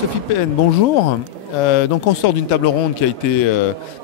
Sophie Pen, bonjour. Donc on sort d'une table ronde qui a été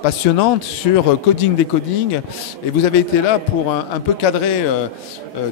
passionnante sur coding, décoding, et vous avez été là pour un peu cadrer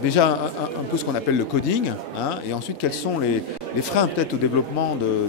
déjà un peu ce qu'on appelle le coding, hein, et ensuite quels sont les freins peut-être au développement de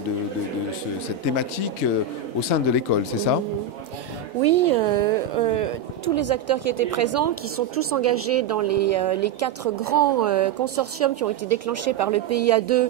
cette thématique au sein de l'école, c'est ça? Oui, tous les acteurs qui étaient présents, qui sont tous engagés dans les 4 grands consortiums qui ont été déclenchés par le PIA2,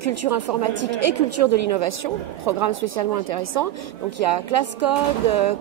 culture informatique et culture de l'innovation, programme spécialement intéressant. Donc il y a ClassCode,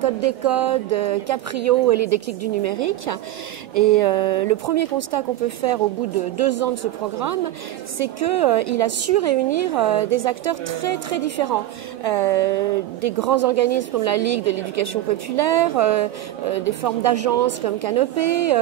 Code des codes, Caprio et les déclics du numérique. Et le premier constat qu'on peut faire au bout de 2 ans de ce programme, c'est qu'il a su réunir des acteurs très très différents. Des grands organismes comme la Ligue de l'éducation populaire, des formes d'agences comme Canopé,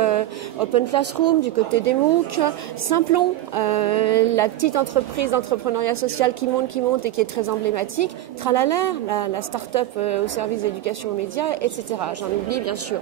Open Classroom du côté des MOOC, Simplon, la petite entreprise d'entrepreneuriat social qui monte et qui est très emblématique, Tralalaire, la start-up au service de l'éducation aux médias, etc. J'en oublie bien sûr.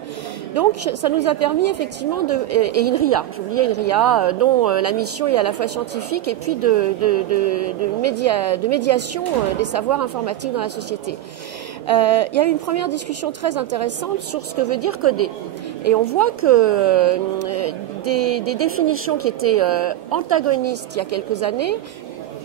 Donc ça nous a permis effectivement et INRIA, j'oubliais INRIA, dont la mission est à la fois scientifique et puis de médiation des savoirs informatiques dans la société. Il y a eu une première discussion très intéressante sur ce que veut dire coder. Et on voit que des définitions qui étaient antagonistes il y a quelques années,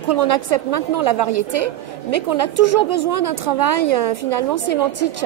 qu'on en accepte maintenant la variété, mais qu'on a toujours besoin d'un travail finalement sémantique,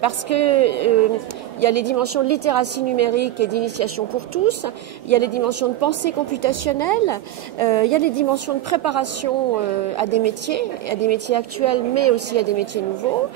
parce que il y a les dimensions de littératie numérique et d'initiation pour tous, il y a les dimensions de pensée computationnelle, il y a les dimensions de préparation à des métiers actuels, mais aussi à des métiers nouveaux.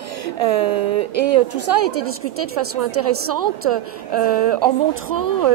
Et tout ça a été discuté de façon intéressante en montrant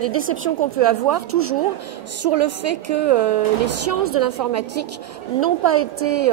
les déceptions qu'on peut avoir toujours sur le fait que les sciences de l'informatique n'ont pas été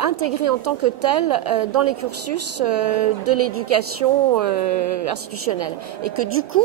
intégrées en tant que telles dans les cursus de l'éducation institutionnelle. Et que du coup,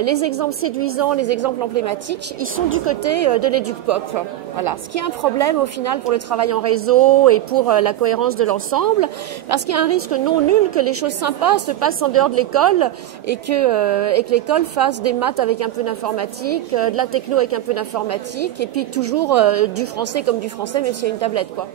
les exemples séduisants, les exemples emblématiques, ils sont du côté de l'éduc-pop. Voilà. Ce qui est un problème au final pour le travail en réseau et pour la cohérence de l'ensemble, parce qu'il y a un risque non nul que les choses sympas se passent en dehors de l'école et que l'école fasse des maths avec un peu d'informatique, de la techno avec un peu d'informatique, et puis toujours du français comme du français, mais s'il y a une tablette, quoi.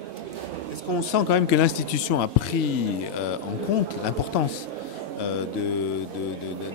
Est-ce qu'on sent quand même que l'institution a pris en compte l'importance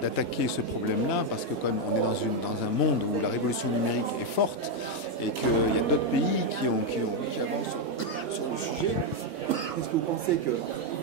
d'attaquer ce problème-là, parce que quand même on est dans un monde où la révolution numérique est forte et qu'il y a d'autres pays qui avancent sur le sujet. Est-ce que vous pensez que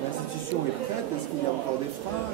l'institution est prête? Est-ce qu'il y a encore des freins?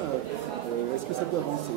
Est-ce que ça peut avancer?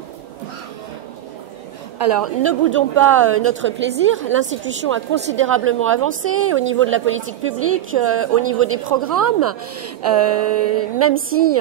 Alors, ne boudons pas notre plaisir. L'institution a considérablement avancé au niveau de la politique publique, au niveau des programmes, même si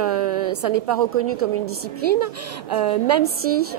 ça n'est pas reconnu comme une discipline, même si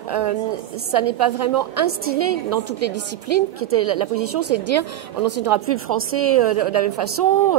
ça n'est pas vraiment instillé dans toutes les disciplines. La position, c'est de dire on n'enseignera plus le français de la même façon,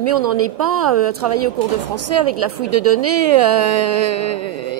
mais on n'en est pas travaillé au cours de français avec la fouille de données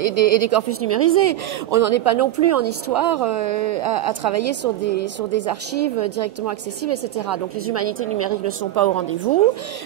et des corpus numérisés. On n'en est pas non plus en histoire à travailler sur des archives directement accessibles, etc. Donc les humanités numériques ne sont pas au rendez-vous,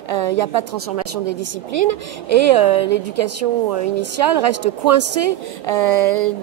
il n'y a pas de transformation des disciplines, et l'éducation initiale reste coincée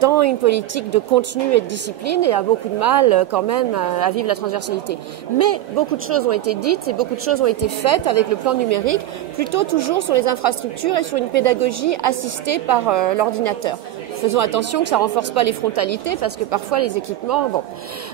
dans une politique de contenu et de discipline, et a beaucoup de mal quand même à vivre la transversalité. Mais beaucoup de choses ont été dites et beaucoup de choses ont été faites avec le plan numérique, plutôt toujours sur les infrastructures et sur une pédagogie assistée par l'ordinateur. Faisons attention que ça ne renforce pas les frontalités, parce que parfois les équipements... Bon.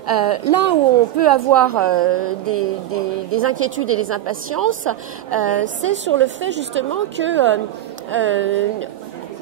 Là où on peut avoir des inquiétudes et des impatiences, c'est sur le fait justement que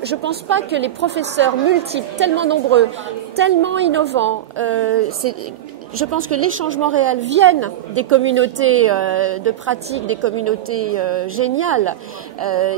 je ne pense pas que les professeurs multiples, tellement nombreux, tellement innovants, je pense que les changements réels viennent des communautés de pratique, des communautés géniales,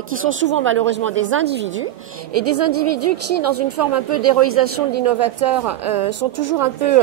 qui sont souvent malheureusement des individus, et des individus qui, dans une forme un peu d'héroïsation de l'innovateur, sont toujours un peu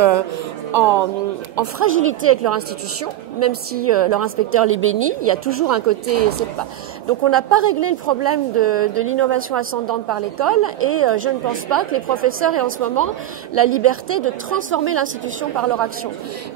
en fragilité avec leur institution, même si leur inspecteur les bénit. Il y a toujours un côté... Donc on n'a pas réglé le problème de l'innovation ascendante par l'école, et je ne pense pas que les professeurs aient en ce moment la liberté de transformer l'institution par leur action.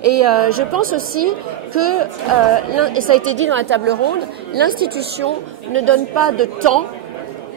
Et je pense aussi que, et ça a été dit dans la table ronde, l'institution ne donne pas de temps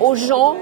aux gens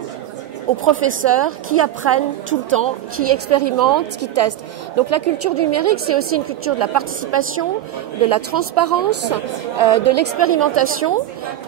aux professeurs qui apprennent tout le temps, qui expérimentent, qui testent. Donc la culture numérique, c'est aussi une culture de la participation, de la transparence, de l'expérimentation.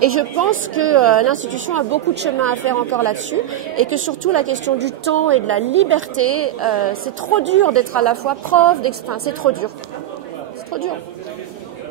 Et je pense que l'institution a beaucoup de chemin à faire encore là-dessus et que surtout la question du temps et de la liberté, c'est trop dur d'être à la fois prof, enfin, c'est trop dur. C'est trop dur.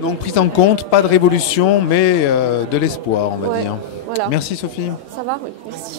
Donc prise en compte, pas de révolution, mais de l'espoir, on va dire. Voilà. Merci Sophie. Ça va, oui, merci.